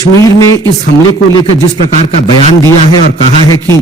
कश्मीर में इस हमले को लेकर जिस प्रकार का बयान दिया है और कहा है कि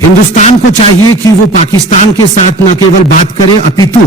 हिंदुस्तान को चाहिए कि वो पाकिस्तान के साथ न केवल बात करे अपितु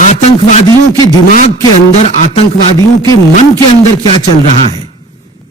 आतंकवादियों के दिमाग के अंदर, आतंकवादियों के मन के अंदर क्या चल रहा है,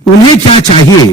उन्हें क्या चाहिए,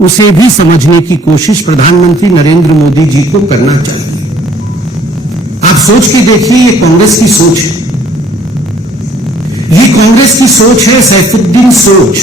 उसे भी समझने की कोशिश प्रधानमंत्री नरेंद्र मोदी जी को करना चाहिए। आप सोच के देखिए, ये कांग्रेस की सोच है, ये कांग्रेस की सोच है, सैफुद्दीन सोच,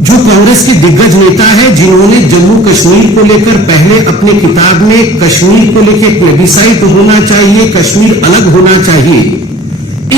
जो कांग्रेस के दिग्गज नेता है, जिन्होंने जम्मू कश्मीर को लेकर पहले अपने किताब में कश्मीर को लेकर प्लेबिसाइट होना चाहिए, कश्मीर अलग होना चाहिए,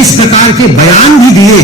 इस प्रकार के बयान भी दिए।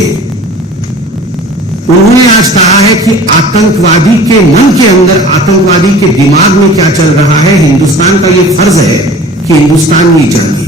उन्होंने आज कहा है कि आतंकवादी के मन के अंदर, आतंकवादी के दिमाग में क्या चल रहा है, हिंदुस्तान का यह फर्ज है कि हिंदुस्तान ये जाने।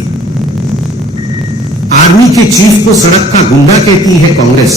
आर्मी के चीफ को सड़क का गुंडा कहती है कांग्रेस,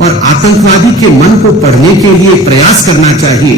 और आतंकवादी के मन को पढ़ने के लिए प्रयास करना चाहिए,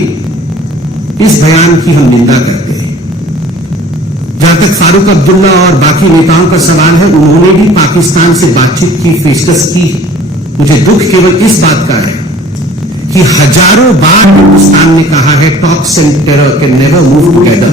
इस बयान की हम निंदा करते हैं। जहां तक फारूक अब्दुल्ला और बाकी नेताओं का सवाल है, उन्होंने भी पाकिस्तान से बातचीत की, पेशकश की। मुझे दुख केवल इस बात का है कि हजारों बार हिंदुस्तान ने कहा है talks and terror can never move together,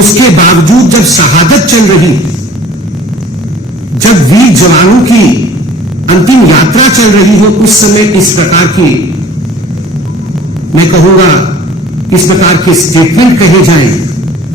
उसके बावजूद जब शहादत चल रही, जब वीर जवानों की अंतिम यात्रा चल रही हो, उस समय इस प्रकार की, मैं कहूंगा, इस प्रकार के स्टेटमेंट कहे जाएं,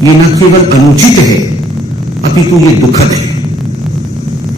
ये न केवल अनुचित है अपितु ये दुखद है।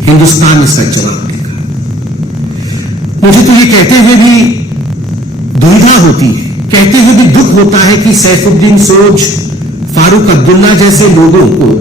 हिंदुस्तान इसका जवाब देगा। मुझे तो ये कहते हुए भी दुविधा होती है, कहते हुए भी दुख होता है कि सैफुद्दीन सोज, फारूक अब्दुल्ला जैसे लोगों को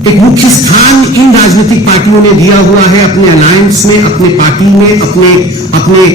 एक मुख्य स्थान इन राजनीतिक पार्टियों ने दिया हुआ है, अपने अलायंस में, अपने पार्टी में, अपने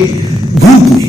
ग्रुप में।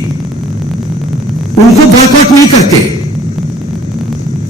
उनको बॉयकॉट नहीं करते,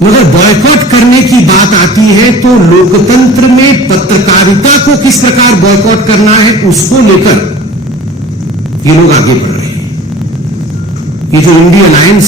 मगर बॉयकॉट करने की बात आती है तो लोकतंत्र में पत्रकारिता को किस प्रकार बॉयकॉट करना है, उसको लेकर ये लोग आगे बढ़ रहे हैं। ये जो इंडिया अलायंस,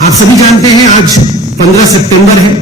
आप सभी जानते हैं आज 15 सितंबर है।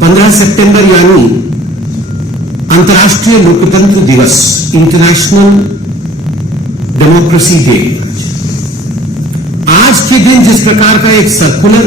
15 सितंबर यानी अंतर्राष्ट्रीय लोकतंत्र दिवस, इंटरनेशनल डेमोक्रेसी डे। आज के दिन जिस प्रकार का एक सर्कुलर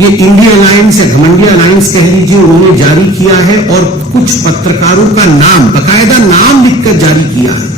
ये इंडिया अलायंस या घमंडिया अलायंस कह लीजिए, उन्होंने जारी किया है और कुछ पत्रकारों का नाम, बाकायदा नाम लिखकर जारी किया है।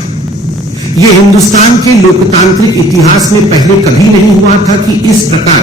यह हिंदुस्तान के लोकतांत्रिक इतिहास में पहले कभी नहीं हुआ था कि इस प्रकार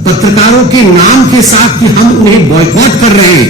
पत्रकारों के नाम के साथ कि हम उन्हें बॉयकॉट कर रहे हैं,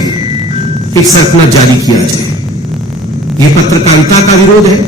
एक सर्कुलर जारी किया जाए। यह पत्रकारिता का विरोध है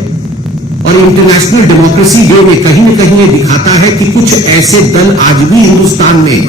और इंटरनेशनल डेमोक्रेसी डे में कहीं न कहीं यह दिखाता है कि कुछ ऐसे दल आज भी हिंदुस्तान में,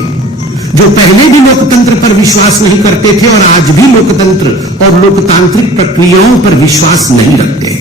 जो पहले भी लोकतंत्र पर विश्वास नहीं करते थे और आज भी लोकतंत्र और लोकतांत्रिक प्रक्रियाओं पर विश्वास नहीं रखते।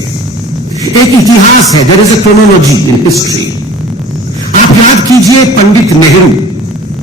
एक इतिहास है, there is a chronology in history. आप याद कीजिए, पंडित नेहरू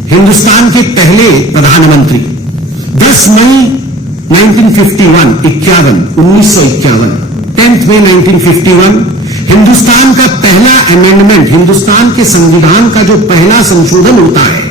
हिंदुस्तान के पहले प्रधानमंत्री, 10 मई 1951, 1951, 10 मई 1951, हिंदुस्तान का पहला अमेंडमेंट, हिंदुस्तान के संविधान का जो पहला संशोधन होता है,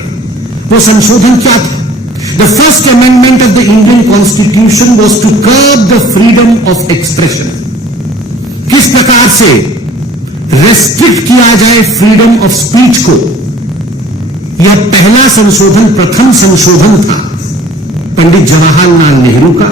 वो संशोधन क्या था? The first amendment of the Indian constitution was to curb the freedom of expression. किस प्रकार से रेस्ट्रिक्ट किया जाए फ्रीडम ऑफ स्पीच को, यह पहला संशोधन, प्रथम संशोधन था पंडित जवाहरलाल नेहरू का,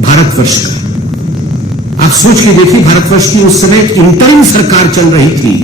भारतवर्ष का। आप सोच के देखिए, भारतवर्ष की उस समय इंटरिम सरकार चल रही थी,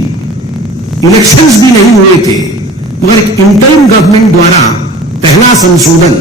इलेक्शंस भी नहीं हुए थे, मगर एक इंटरिम गवर्नमेंट द्वारा पहला संशोधन,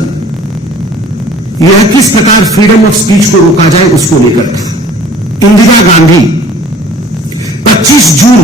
यह किस प्रकार फ्रीडम ऑफ स्पीच को रोका जाए उसको लेकर था। इंदिरा गांधी 25 जून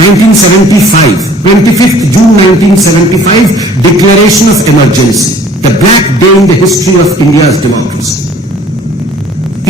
1975, 25 जून 1975, declaration of emergency, the black day in the history of India's democracy.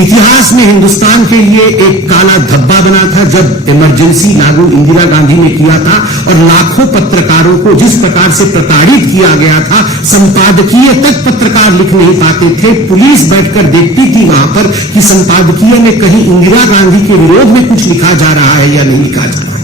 इतिहास में हिंदुस्तान के लिए एक काला धब्बा बना था जब इमरजेंसी लागू इंदिरा गांधी ने किया था और लाखों पत्रकारों को जिस प्रकार से प्रताड़ित किया गया था, संपादकीय तक पत्रकार लिख नहीं पाते थे। पुलिस बैठकर देखती थी वहां पर कि संपादकीय में कहीं इंदिरा गांधी के विरोध में कुछ लिखा जा रहा है या नहीं लिखा जा रहा है।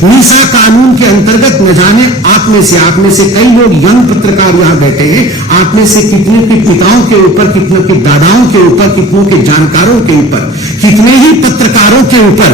मीसा कानून के अंतर्गत न जाने आप में से कई लोग यंग पत्रकार यहां बैठे हैं, आप में से कितने के पिताओं के ऊपर, कितनों के दादाओं के ऊपर, कितनों के जानकारों के ऊपर, कितने ही पत्रकारों के ऊपर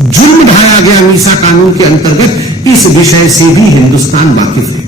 जुर्म ढाया गया मीसा कानून के अंतर्गत, इस विषय से भी हिंदुस्तान वाकिफ है।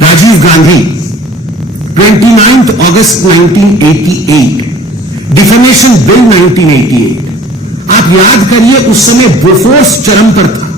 राजीव गांधी 29 अगस्त 1988, डिफेमेशन बिल 1988, आप याद करिए उस समय बोफोर्स चरम पर था।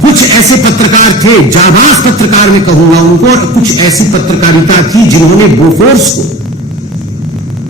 कुछ ऐसे पत्रकार थे, जाबाज पत्रकार मैं कहूंगा उनको, और कुछ ऐसी पत्रकारिता थी जिन्होंने बोफोर्स को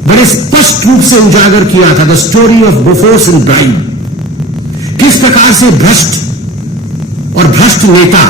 बड़े स्पष्ट रूप से उजागर किया था। The story of Bofors and bride, किस प्रकार से भ्रष्ट और भ्रष्ट नेता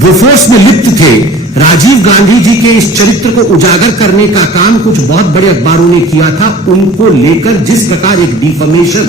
बोफोर्स में लिप्त थे। राजीव गांधी जी के इस चरित्र को उजागर करने का काम कुछ बहुत बड़े अखबारों ने किया था। उनको लेकर जिस प्रकार एक डिफेमेशन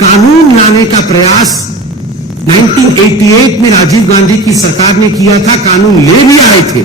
कानून लाने का प्रयास 1988 में राजीव गांधी की सरकार ने किया था, कानून ले भी आए थे,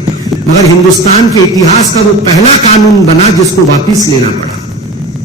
मगर हिंदुस्तान के इतिहास का वो पहला कानून बना जिसको वापस लेना पड़ा,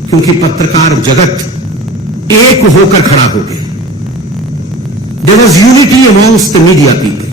क्योंकि पत्रकार जगत एक होकर खड़ा हो गए। There was unity amongst the media people,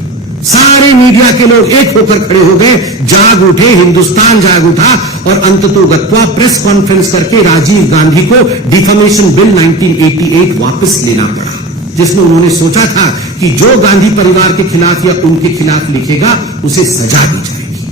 सारे मीडिया के लोग एक होकर खड़े हो गए, जाग उठे, हिंदुस्तान जाग उठा, और अंततोगत्वा प्रेस कॉन्फ्रेंस करके राजीव गांधी को डिफेमेशन बिल 1988 वापस लेना पड़ा, जिसमें उन्होंने सोचा था कि जो गांधी परिवार के खिलाफ या उनके खिलाफ लिखेगा उसे सजा दी जाएगी।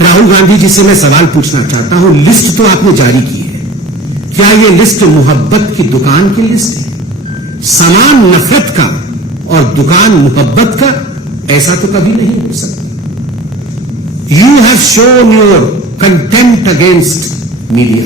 राहुल गांधी जी से मैं सवाल पूछना चाहता हूं, लिस्ट तो आपने जारी की है, क्या यह लिस्ट मोहब्बत की दुकान की लिस्ट है? सामान नफरत का और दुकान मोहब्बत का? ऐसा तो कभी नहीं हो सकता। You have shown your contempt against media.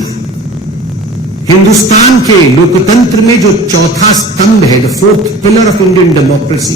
Hindustan के लोकतंत्र में जो चौथा स्तंभ है, the fourth pillar of Indian democracy,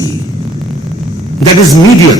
that is media.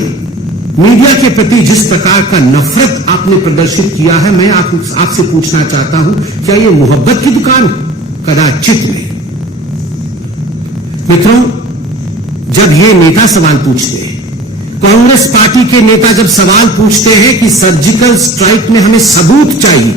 Media के प्रति जिस प्रकार का नफरत आपने प्रदर्शित किया है, मैं आपसे पूछना चाहता हूं, क्या यह मोहब्बत की दुकान? कदाचित नहीं। मित्रों, जब ये नेता सवाल पूछते हैं, कांग्रेस पार्टी के नेता जब सवाल पूछते हैं कि सर्जिकल स्ट्राइक में हमें सबूत चाहिए,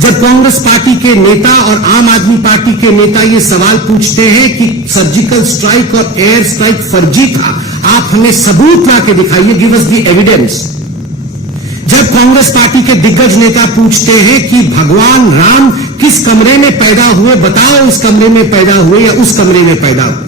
जब कांग्रेस पार्टी के नेता और आम आदमी पार्टी के नेता ये सवाल पूछते हैं कि सर्जिकल स्ट्राइक और एयर स्ट्राइक फर्जी था, आप हमें सबूत ला के दिखाइए, गिव अस द एविडेंस। जब कांग्रेस पार्टी के दिग्गज नेता पूछते हैं कि भगवान राम किस कमरे में पैदा हुए, बताओ इस कमरे में पैदा हुए या उस कमरे में पैदा हुए।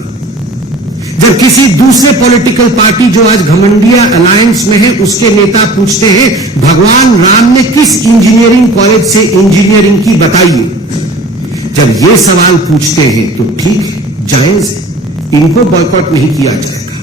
जब किसी दूसरे पॉलिटिकल पार्टी जो आज घमंडिया अलायंस में है उसके नेता पूछते हैं भगवान राम ने किस इंजीनियरिंग कॉलेज से इंजीनियरिंग की, बताइए। जब ये सवाल पूछते हैं तो ठीक है, जायज है, इनको बॉयकॉट नहीं किया जाएगा।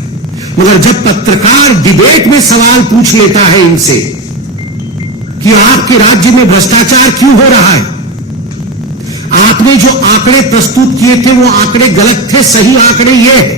मगर जब पत्रकार डिबेट में सवाल पूछ लेता है इनसे कि आपके राज्य में भ्रष्टाचार क्यों हो रहा है, आपने जो आंकड़े प्रस्तुत किए थे वो आंकड़े गलत थे, सही आंकड़े ये है,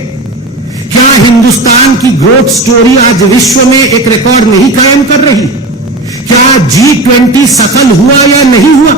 क्या हिंदुस्तान की ग्रोथ स्टोरी आज विश्व में एक रिकॉर्ड नहीं कायम कर रही? क्या G20 सफल हुआ या नहीं हुआ?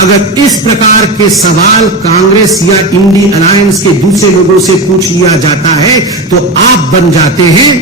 अगर इस प्रकार के सवाल कांग्रेस या इंडी अलायंस के दूसरे लोगों से पूछ लिया जाता है तो आप बन जाते हैं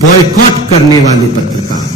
बॉयकॉट करने वाले पत्रकार।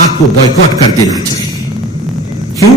आपको बॉयकॉट कर देना चाहिए। क्यों?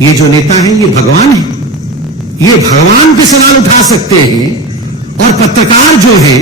ये जो नेता है ये भगवान है, ये भगवान पे सवाल उठा सकते हैं, और पत्रकार जो हैं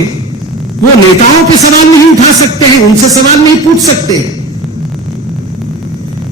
वो नेताओं पे सवाल नहीं उठा सकते हैं, उनसे सवाल नहीं पूछ सकते।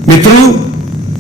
मित्रों,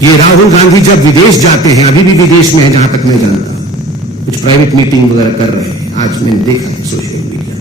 ये राहुल गांधी जब विदेश जाते हैं, अभी भी विदेश में है जहां तक मैं जानता हूं, कुछ प्राइवेट मीटिंग वगैरह कर रहे हैं, आज मैंने देखा है सोशल मीडिया,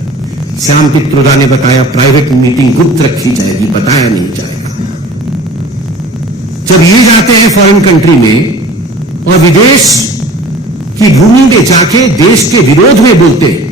श्याम पित्रोदा ने बताया प्राइवेट मीटिंग गुप्त रखी जाएगी, बताया नहीं जाएगा। जब ये जाते हैं फॉरेन कंट्री में और विदेश की भूमि में जाके देश के विरोध में बोलते हैं,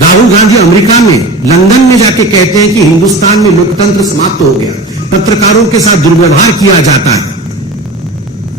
राहुल गांधी अमेरिका में लंदन में जाके कहते हैं कि हिंदुस्तान में लोकतंत्र समाप्त हो गया, पत्रकारों के साथ दुर्व्यवहार किया जाता है,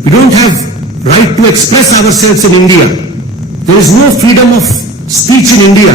we don't have right to express ourselves in India, there is no freedom of speech in India.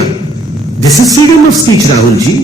This is freedom of speech Rahul ji,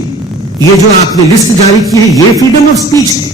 ये जो आपने लिस्ट जारी की है ये फ्रीडम ऑफ स्पीच है,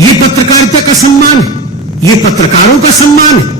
ये पत्रकारिता का सम्मान है, ये पत्रकारों का सम्मान है।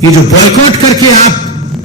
ये जो बॉयकॉट करके आप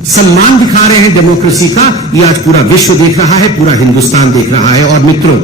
सम्मान दिखा रहे हैं डेमोक्रेसी का, ये आज पूरा विश्व देख रहा है, पूरा हिंदुस्तान देख रहा है। और मित्रों,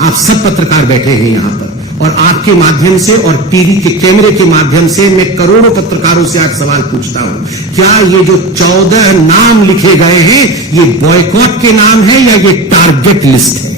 आप सब पत्रकार बैठे हैं यहां पर, और आपके माध्यम से और टीवी के कैमरे के माध्यम से मैं करोड़ों पत्रकारों से आज सवाल पूछता हूं, क्या ये जो 14 नाम लिखे गए हैं ये बॉयकॉट के नाम है या ये टारगेट लिस्ट है?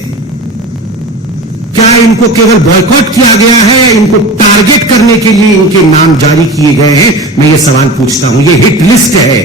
क्या इनको केवल बॉयकॉट किया गया है या इनको टारगेट करने के लिए इनके नाम जारी किए गए हैं? मैं ये सवाल पूछता हूं। ये हिट लिस्ट है।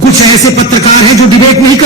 कुछ ऐसे पत्रकार हैं जो डिबेट नहीं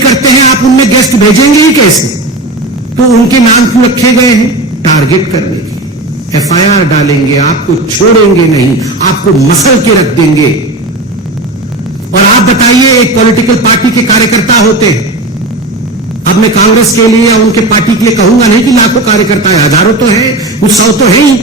करते, आप उनमें गेस्ट भेजेंगे ही कैसे? तो उनके नाम क्यों रखे गए हैं? टारगेट करने की। एफआईआर डालेंगे, आपको छोड़ेंगे नहीं, आपको मसल के रख देंगे। और आप बताइए, एक पॉलिटिकल पार्टी के कार्यकर्ता होते हैं। अब मैं कांग्रेस के लिए या उनके पार्टी के लिए कहूंगा नहीं कि लाखों कार्यकर्ता है, हजारों तो है, कुछ सौ तो है ही।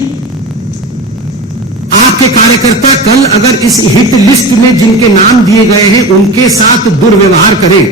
आपके कार्यकर्ता कल अगर इस हिट लिस्ट में जिनके नाम दिए गए हैं उनके साथ दुर्व्यवहार करें,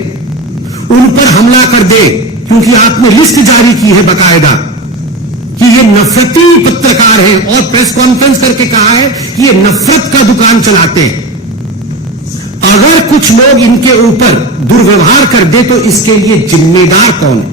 उन पर हमला कर दे, क्योंकि आपने लिस्ट जारी की है बकायदा कि ये नफरती पत्रकार हैं, और प्रेस कॉन्फ्रेंस करके कहा है कि ये नफरत का दुकान चलाते हैं। अगर कुछ लोग इनके ऊपर दुर्व्यवहार कर दे तो इसके लिए जिम्मेदार कौन है?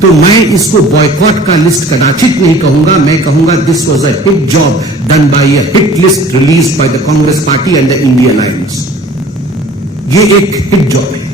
तो मैं इसको बॉयकॉट का लिस्ट कदाचित नहीं कहूंगा, मैं कहूंगा this was a hit job done by a hit list release by the Congress party and the India alliance. ये एक हिट जॉब है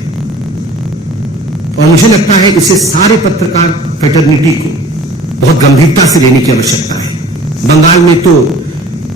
और मुझे लगता है इसे सारे पत्रकार फ्रेटर्निटी को बहुत गंभीरता से लेने की आवश्यकता है। बंगाल में तो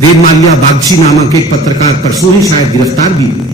देवमाल्या बागची नामक एक पत्रकार परसों ही शायद गिरफ्तार भी हुए,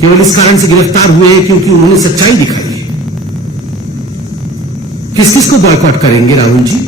केवल इस कारण से गिरफ्तार हुए हैं क्योंकि उन्होंने सच्चाई दिखाई है। किस किस को बॉयकॉट करेंगे राहुल जी,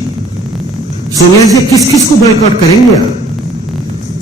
सोनिया जी? किस किस को बॉयकॉट करेंगे आप?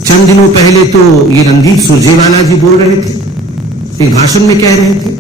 चंद दिनों पहले तो ये रणदीप सुरजेवाला जी बोल रहे थे, एक भाषण में कह रहे थे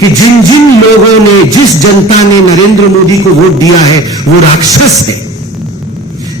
कि जिन जिन लोगों ने, जिस जनता ने नरेंद्र मोदी को वोट दिया है वो राक्षस है।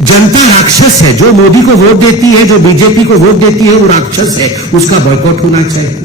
जनता राक्षस है, जो मोदी को वोट देती है, जो बीजेपी को वोट देती है वो राक्षस है, उसका बॉयकॉट होना चाहिए।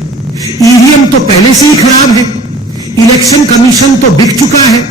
ईवीएम तो पहले से ही खराब है, इलेक्शन कमीशन तो बिक चुका है,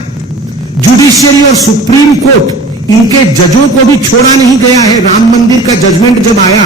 जुडिशियरी और सुप्रीम कोर्ट इनके जजों को भी छोड़ा नहीं गया है। राम मंदिर का जजमेंट जब आया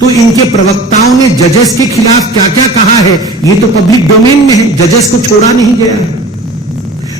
तो इनके प्रवक्ताओं ने जजेस के खिलाफ क्या क्या कहा है ये तो पब्लिक डोमेन में है, जजेस को छोड़ा नहीं गया है।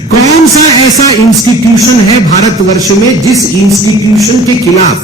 कौन सा ऐसा इंस्टीट्यूशन है भारतवर्ष में जिस इंस्टीट्यूशन के खिलाफ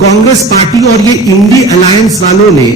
कांग्रेस पार्टी और ये इंडी अलायंस वालों ने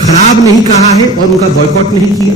खराब नहीं कहा है और उनका बॉयकॉट नहीं किया?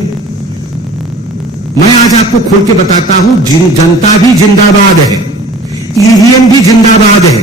मैं आज आपको खोल के बताता हूं, जनता भी जिंदाबाद है, ईवीएम भी जिंदाबाद है,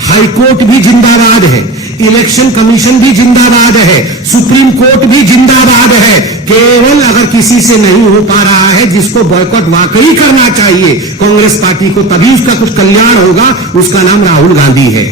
हाईकोर्ट भी जिंदाबाद है, इलेक्शन कमीशन भी जिंदाबाद है, सुप्रीम कोर्ट भी जिंदाबाद है। केवल अगर किसी से नहीं हो पा रहा है जिसको बॉयकॉट वाकई करना चाहिए कांग्रेस पार्टी को, तभी उसका कुछ कल्याण होगा, उसका नाम राहुल गांधी है।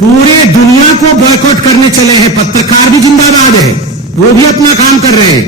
पूरे दुनिया को बॉयकॉट करने चले हैं, पत्रकार भी जिंदाबाद है, वो भी अपना काम कर रहे हैं।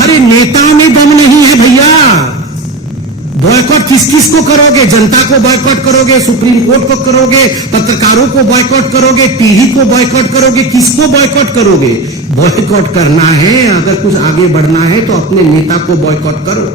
अरे नेताओं में दम नहीं है भैया। बॉयकॉट किस किस को करोगे? जनता को बॉयकॉट करोगे, सुप्रीम कोर्ट को करोगे, पत्रकारों को बॉयकॉट करोगे, टीवी को बॉयकॉट करोगे, किसको बॉयकॉट करोगे? बॉयकॉट करना है, अगर कुछ आगे बढ़ना है तो अपने नेता को बॉयकॉट करो,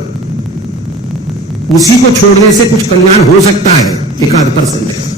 उसी को छोड़ने से कुछ कल्याण हो सकता है, 1% है।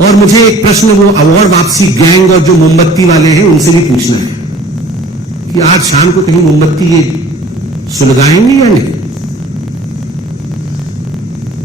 और मुझे एक प्रश्न वो अवार्ड वापसी गैंग और जो मोमबत्ती वाले हैं उनसे भी पूछना है कि आज शाम को कहीं मोमबत्ती ये सुलगाएंगे या नहीं?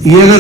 ये अगर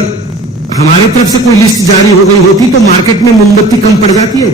हमारी तरफ से कोई लिस्ट जारी हो गई होती तो मार्केट में मोमबत्ती कम पड़ जाती है,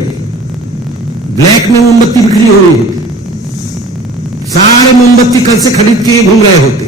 ब्लैक में मोमबत्ती बिक्री हो रही होती, सारे मोमबत्ती कल से खरीद के घूम रहे होते,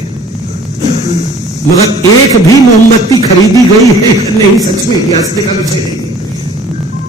मगर एक भी मोमबत्ती खरीदी गई है नहीं? सच में ये हंसने का विषय नहीं।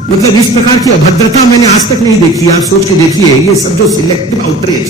मतलब इस प्रकार की अभद्रता मैंने आज तक नहीं देखी। आप सोच के देखिए, ये सब जो सिलेक्टिव आउटरीच,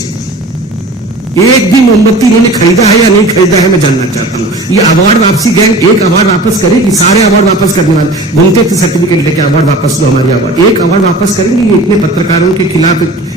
एक भी मोमबत्ती इन्होंने खरीदा है या नहीं खरीदा है मैं जानना चाहता हूं। ये अवार्ड वापसी गैंग एक अवार्ड वापस करेगी, सारे अवार्ड वापस करने वाले घूमते थे सर्टिफिकेट लेके, अवार्ड वापस लो, हमारी अवार्ड, एक अवार्ड वापस करेंगे? ये इतने पत्रकारों के खिलाफ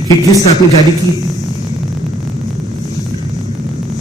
हिट लिस्ट आपने जारी की।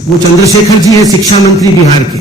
वो चंद्रशेखर जी है शिक्षा मंत्री बिहार के,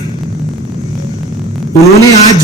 उन्होंने आज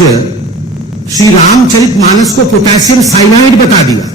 श्री रामचरितमानस को पोटेशियम साइनाइड बता दिया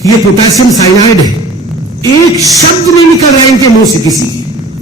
कि ये पोटेशियम साइनाइड है। एक शब्द नहीं निकल रहा है इनके मुंह से किसी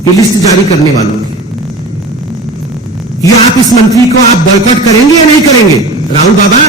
की लिस्ट जारी करने वालों की। ये आप इस मंत्री को आप बॉयकॉट करेंगे या नहीं करेंगे? राहुल बाबा,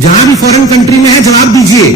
जहां भी फॉरेन कंट्री में है जवाब दीजिए।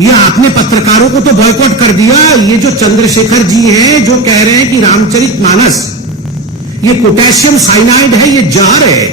ये आपने पत्रकारों को तो बॉयकॉट कर दिया, ये जो चंद्रशेखर जी हैं जो कह रहे हैं कि रामचरितमानस ये पोटेशियम साइनाइड है, ये जहर है,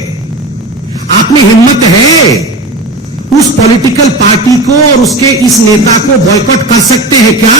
आपने हिम्मत है उस पॉलिटिकल पार्टी को और उसके इस नेता को बॉयकॉट कर सकते हैं क्या?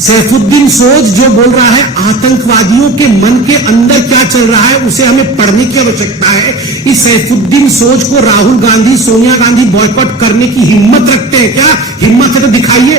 सैफुद्दीन सोज जो बोल रहा है आतंकवादियों के मन के अंदर क्या चल रहा है उसे हमें पढ़ने की आवश्यकता है। इस सैफुद्दीन सोज को राहुल गांधी, सोनिया गांधी बॉयकॉट करने की हिम्मत रखते हैं क्या? हिम्मत है तो दिखाइए।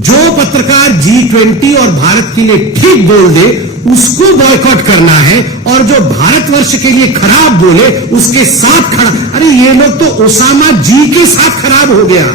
जो पत्रकार G20 और भारत के लिए ठीक बोल दे उसको बॉयकॉट करना है, और जो भारतवर्ष के लिए खराब बोले उसके साथ खड़ा। अरे ये लोग तो ओसामा जी के साथ खराब हो गया।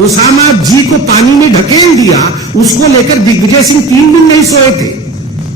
ओसामा जी को पानी में ढकेल दिया, उसको लेकर दिग्विजय सिंह 3 दिन नहीं सोए थे।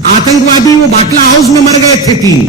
आतंकवादी वो बाटला हाउस में मर गए थे 3,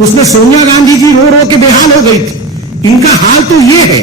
उसमें सोनिया गांधी जी रो रो के बेहाल हो गई थी। इनका हाल तो ये है,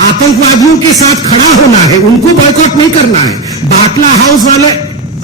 आतंकवादियों के साथ खड़ा होना है, उनको बॉयकॉट नहीं करना है। बाटला हाउस वाले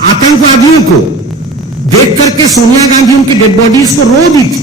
आतंकवादियों को देख करके सोनिया गांधी उनकी डेड बॉडीज को रो दी थी,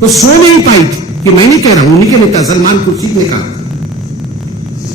तो सो नहीं पाई थी। कि मैं नहीं कह रहा हूं, उन्हीं के नेता सलमान खुर्शीद ने कहा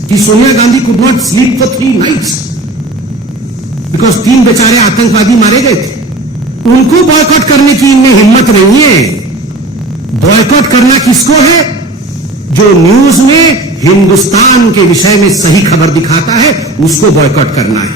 कि Sonia Gandhi could not sleep for 3 nights because 3 बेचारे आतंकवादी मारे गए थे। उनको बॉयकॉट करने की इनमें हिम्मत नहीं है। बॉयकॉट करना किसको है? जो न्यूज में हिंदुस्तान के विषय में सही खबर दिखाता है उसको बॉयकॉट करना है।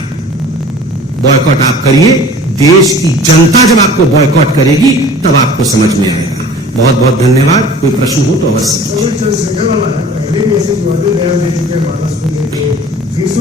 बॉयकॉट आप करिए, देश की जनता जब आपको बॉयकॉट करेगी तब आपको समझ में आएगा। बहुत बहुत धन्यवाद। कोई प्रश्न हो तो अवश्य।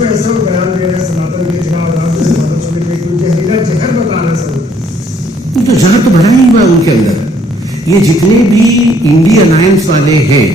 ऐसा बयान दे रहे सनातन के खिलाफ जहर बता रहे सर, तो जहर तो भरा ही हुआ उनके अंदर। ये जितने भी इंडिया अलायंस वाले हैं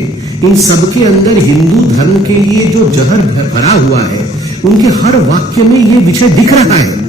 इन सबके अंदर हिंदू धर्म के लिए जो जहर भरा हुआ है उनके हर वाक्य में ये विषय दिख रहा है।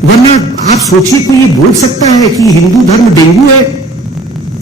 वरना आप सोचिए, कोई ये बोल सकता है कि हिंदू धर्म डेंगू है?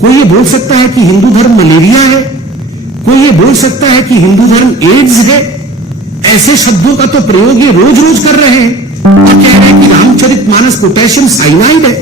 कोई ये बोल सकता है कि हिंदू धर्म मलेरिया है? कोई ये बोल सकता है कि हिंदू धर्म एड्स है? ऐसे शब्दों का तो प्रयोग ये रोज रोज कर रहे हैं और कह रहे हैं कि रामचरितमानस पोटेशियम साइनाइड है।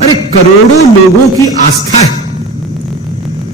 अरे करोड़ों लोगों की आस्था है,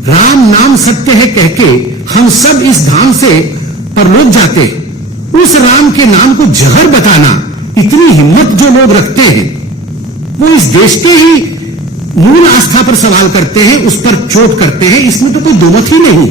राम नाम सत्य है कह के हम सब इस धाम से परलोक जाते हैं। उस राम के नाम को जहर बताना, इतनी हिम्मत जो लोग रखते हैं वो इस देश के ही मूल आस्था पर सवाल करते हैं, उस पर चोट करते हैं। इसमें तो कोई दोमत ही नहीं।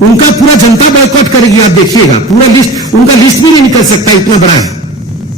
उनका पूरा जनता बॉयकॉट करेगी, आप देखिएगा। पूरा लिस्ट, उनका लिस्ट भी नहीं निकल सकता, इतना बड़ा है।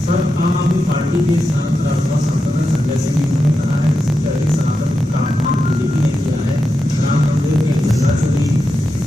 सर, आम आदमी पार्टी के संजय सिंह ने कहा है कि पहले सनातन का अपमान बीजेपी ने किया है। राम मंदिर के झंडा चोरी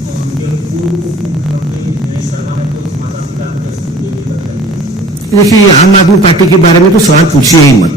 और उनके पूर्व मुख्यमंत्री दिनेश शर्मा ने तो माता पिता को प्रस्तुति देने तक कर दिया। देखिए, आम आदमी पार्टी के बारे में तो सवाल पूछिए ही मत।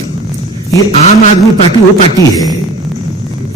ये आम आदमी पार्टी वो पार्टी है,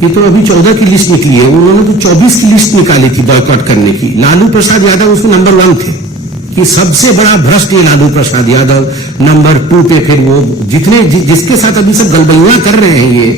ये तो अभी 14 की लिस्ट निकली है, उन्होंने तो 24 की लिस्ट निकाली थी बॉयकॉट करने की। लालू प्रसाद यादव उसमें नंबर 1 थे कि सबसे बड़ा भ्रष्ट ये लालू प्रसाद यादव। नंबर 2 पे फिर वो जिसके साथ अभी सब गलबलियां कर रहे हैं ये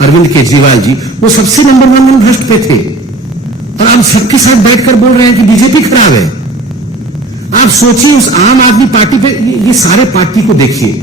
अरविंद केजरीवाल जी, वो सबसे नंबर 1 में भ्रष्ट पे थे। और अब सबके साथ बैठकर बोल रहे हैं कि बीजेपी खराब है। आप सोचिए, उस आम आदमी पार्टी पे ये सारे पार्टी को देखिए।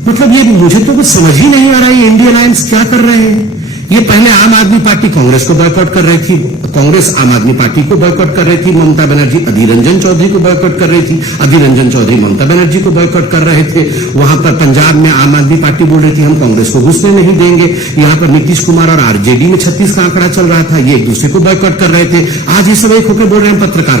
मतलब ये मुझे तो कुछ समझ ही नहीं आ रहा है, ये इंडिया अलायंस क्या कर रहे हैं। ये पहले आम आदमी पार्टी कांग्रेस को बॉयकॉट कर रही थी, कांग्रेस आम आदमी पार्टी को बॉयकॉट कर रही थी, ममता बनर्जी अधीर रंजन चौधरी को बॉयकॉट कर रही थी, अधीर रंजन चौधरी ममता बनर्जी को बॉयकॉट कर रहे थे। वहां पर पंजाब में आम आदमी पार्टी बोल रही थी हम कांग्रेस को घुसने नहीं देंगे। यहां पर नीतीश कुमार और आरजेडी में 36 का आंकड़ा चल रहा था, ये एक दूसरे को बॉयकॉट कर रहे थे। आज ये सब एक होकर बोल रहे हैं पत्रकार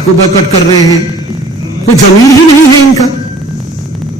को बॉयकॉट कर रहे हैं। कोई जमीन ही नहीं है इनका,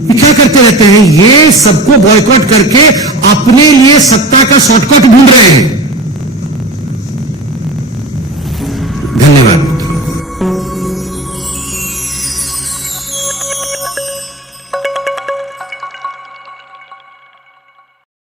ये क्या करते रहते हैं? ये सबको बॉयकॉट करके अपने लिए सत्ता का शॉर्टकट ढूंढ रहे हैं।